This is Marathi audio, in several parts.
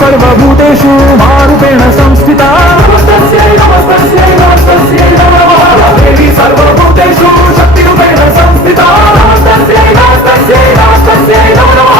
सर्वभूतेषु मारूपेण संस्थिता नमस्तस्यै नमस्तस्यै नमस्तस्यै नमः देवी सर्वभूतेषु शक्तिरूपेण संस्थिता नमस्तस्यै नमस्तस्यै नमस्तस्यै नमः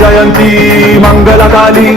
जयंती मंगलकाली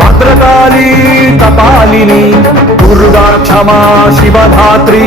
भद्रकाली कपालिनी दुर्गा क्षमा शिवधात्री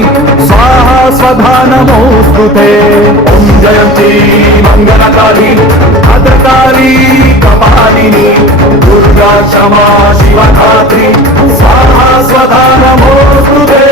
स्वाहा स्वधा नमोस्तुते। ओम जयंती मंगलकाली भद्रकाली कपालिनी दुर्गा क्षमा शिवधात्री स्वाहा स्वधा नमोस्तुते।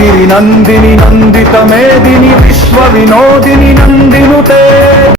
गिरि नंदिनी नंदित मेदिनी विश्व विनोदिनी